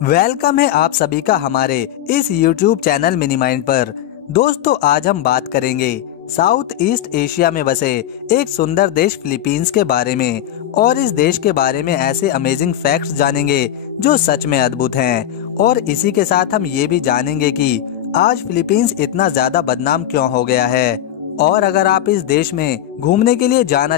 Welcome है आप सभी का हमारे इस YouTube चैनल मिनी माइंड पर। दोस्तों, आज हम बात करेंगे साउथ ईस्ट एशिया में बसे एक सुंदर देश फिलीपींस के बारे में। और इस देश के बारे में ऐसे अमेजिंग फैक्ट्स जानेंगे जो सच में अद्भुत हैं। और इसी के साथ हम ये भी जानेंगे कि आज फिलीपींस इतना ज्यादा बदनाम क्यों हो गया है। और अगर आप इस देश में घूमने के लिए जाना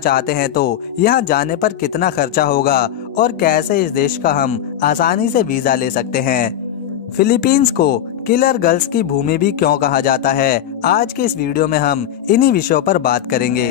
चाहते हैं तो यहाँ जाने पर कितना खर्चा होगा और कैसे इस देश का हम आसानी से वीजा ले सकते हैं। फिलीपींस को किलर गर्ल्स की भूमि भी क्यों कहा जाता है, आज के इस वीडियो में हम इन्हीं विषयों पर बात करेंगे।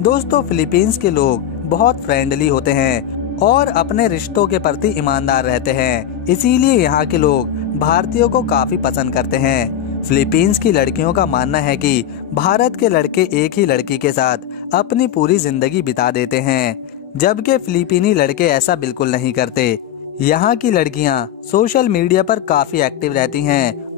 दोस्तों, फिलीपींस के लोग बहुत फ्रेंडली होते हैं और अपने रिश्तों के प्रति ईमानदार रहते हैं, इसीलिए यहाँ के लोग भारतीयों को काफी पसंद करते हैं। फिलीपींस की लड़कियों का मानना है कि भारत के लड़के एक ही लड़की के साथ अपनी पूरी जिंदगी बिता देते हैं, जबकि फिलीपीनी लड़के ऐसा बिल्कुल नहीं करते। यहाँ की लड़कियाँ सोशल मीडिया पर काफी एक्टिव रहती हैं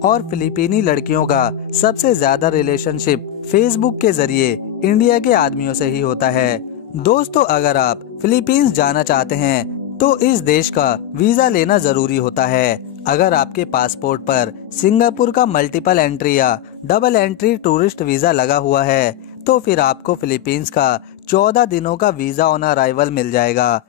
और फिलीपीनी लड़कियों का सबसे ज्यादा रिलेशनशिप फेसबुक के जरिए इंडिया के आदमियों से ही होता है। दोस्तों, अगर आप फिलीपींस जाना चाहते हैं तो इस देश का वीजा लेना जरूरी होता है। अगर आपके पासपोर्ट पर सिंगापुर का मल्टीपल एंट्री या डबल एंट्री टूरिस्ट वीजा लगा हुआ है तो फिर आपको फिलीपींस का 14 दिनों का वीजा ऑन अराइवल मिल जाएगा,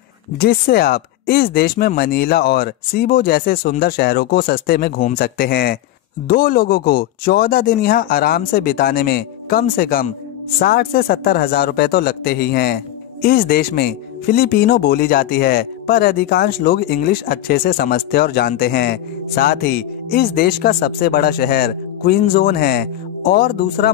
जिससे आप इस देश में मनीला और सीबो जैसे सुंदर शहरों को सस्ते में घूम सकते हैं। दो लोगों को 14 दिन यहाँ आराम से बिताने में कम से कम 60 से 70 हजार रुपए तो लगते ही हैं। इस देश में फिलिपिनो बोली जाती है, पर अधिकांश लोग इंग्लिश अच्छे से समझते और जानते हैं। साथ ही इस देश का सबसे बड़ा शहर क्विंजोन है और दूसरा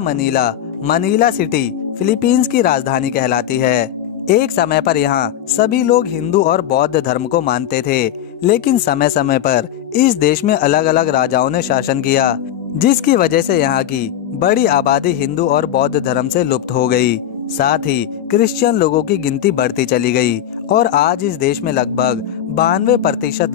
मनीला सिटी फिलीपींस की राजधानी कहलाती है। एक समय पर यहाँ सभी लोग हिंदू और बौद्ध धर्म को मानते थे, लेकिन समय समय पर इस देश में अलग अलग राजाओं ने शासन किया, जिसकी वजह से यहाँ की बड़ी आबादी हिंदू और बौद्ध धर्म से लुप्त हो गई। साथ ही क्रिश्चियन लोगों की गिनती बढ़ती चली गई और आज इस देश में लगभग 92%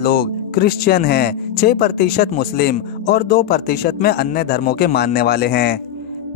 लोग क्रिश्चियन हैं, 6% मुस्लिम और 2% में अन्य धर्मों के मानने वाले हैं।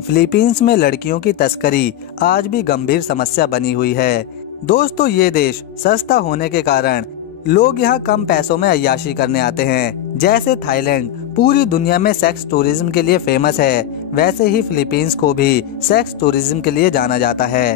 फिलीपींस में लड़कियों की तस्करी आज भी गंभीर समस्या बनी हुई है। दोस्तों, ये देश सस्ता होने के कारण लोग यहाँ कम पैसों में अय्याशी करने आते हैं। जैसे थाईलैंड पूरी दुनिया में सेक्स टूरिज्म के लिए फेमस है, वैसे ही फिलीपींस को भी सेक्स टूरिज्म के लिए जाना जाता है।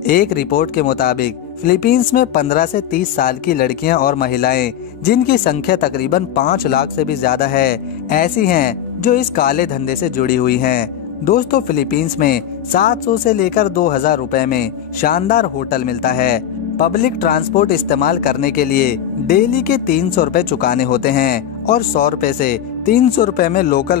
एक रिपोर्ट के मुताबिक फिलीपींस में 15 से 30 साल की लड़कियां और महिलाएं, जिनकी संख्या तकरीबन 5 लाख से भी ज्यादा है, ऐसी हैं जो इस काले धंधे से जुड़ी हुई हैं। दोस्तों, फिलीपींस में 700 से लेकर 2000 रुपए में शानदार होटल मिलता है। पब्लिक ट्रांसपोर्ट इस्तेमाल करने के लिए डेली के 300 रुपए चुकाने होते हैं और 100 रुपए से 300 रुपए में लोकल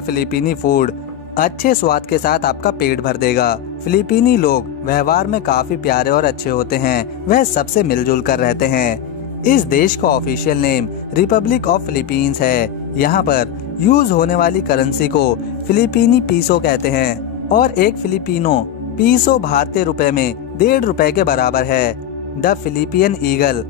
फिलीपीनी फूड अच्छे स्वाद के साथ आपका पेट भर देगा। फिलीपीनी लोग व्यवहार में काफी प्यारे और अच्छे होते हैं, वह सबसे मिलजुल कर रहते हैं। इस देश का official name Republic of Philippines है। यहाँ पर यूज होने वाली करेंसी को फिलीपीनी पीसो कहते हैं और एक फिलिपिनो पीसो भारतीय रुपए में 1.5 रुपए के बराबर है। द फिलिपियन ईगल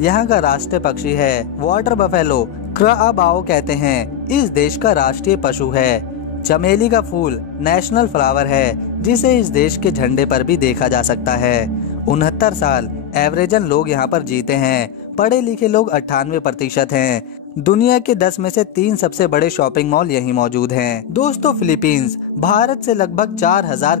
यहाँ का राष्ट्रीय पक्षी है। वाटर बफेलो क्राबाओ कहते हैं, इस देश का राष्ट्रीय पशु है। चमेली का फूल नेशनल फ्लावर है, जिसे इस देश के झंडे पर भी देखा जा सकता है। 69 साल एवरेजन लोग यहाँ पर जीते हैं। पढ़े लिखे लोग 98% हैं। दुनिया के 10 में से 3 सबसे बड़े शॉपिंग मॉल यहीं मौजूद हैं। दोस्तों, फिलीपींस भारत से लगभग 4000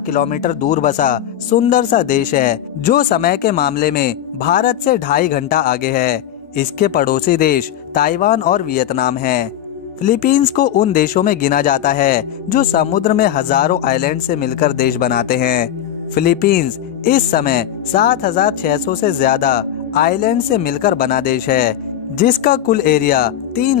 किलोमीटर दूर बसा सुंदर सा देश है, जो समय के मामले में भारत से 2.5 घंटा आगे है। इसके पड़ोसी देश ताइवान और वियतनाम हैं। फिलीपींस को उन देशों में गिना जाता है जो समुद्र में हजारों आइलैंड से मिलकर देश बनाते हैं। फिलीपींस इस समय 7600 से ज्यादा आइलैंड से मिलकर बना देश है, जिसका कुल एरिया 3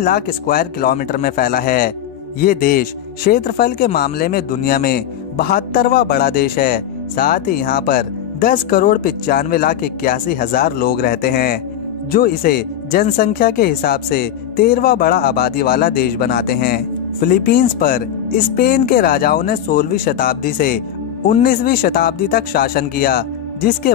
लाख स्क्वायर किलोमीटर में फैला है। ये देश क्षेत्रफल के मामले में दुनिया में 72वां बड़ा देश है। साथ ही यहाँ पर 10 करोड़ 95 लाख 81 हजार लोग रहते हैं, जो इसे जनसंख्या के हिसाब से 13वां बड़ा आबादी वाला देश बनाते हैं। फिलीपींस पर स्पेन के राजाओं ने 16वीं शताब्दी से 19वीं शताब्दी तक शासन किया, जिसके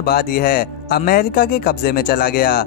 बाद यह अमेरिका के कब्जे में चला गया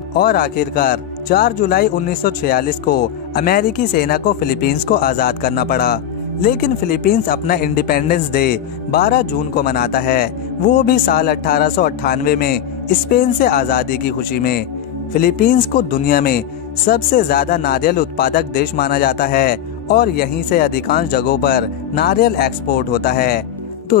और आखिरकार 4 जुलाई 1946 को अमेरिकी सेना को फिलीपींस को आजाद करना पड़ा। लेकिन फिलीपींस अपना इंडिपेंडेंस डे 12 जून को मनाता है, वो भी साल 1898 में स्पेन से आजादी की खुशी में। फिलीपींस को दुनिया में सबसे ज्यादा नारियल उत्पादक देश माना जाता है और यहीं से अधिकांश जगहों पर नारियल एक्सपोर्ट होता है। तो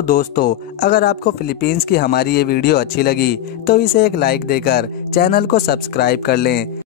दोस्तों, अगर आपको फिलीपींस की हमारी ये वीडियो अच्छी लगी तो इसे एक लाइक देकर चैनल को सब्सक्राइब कर लें।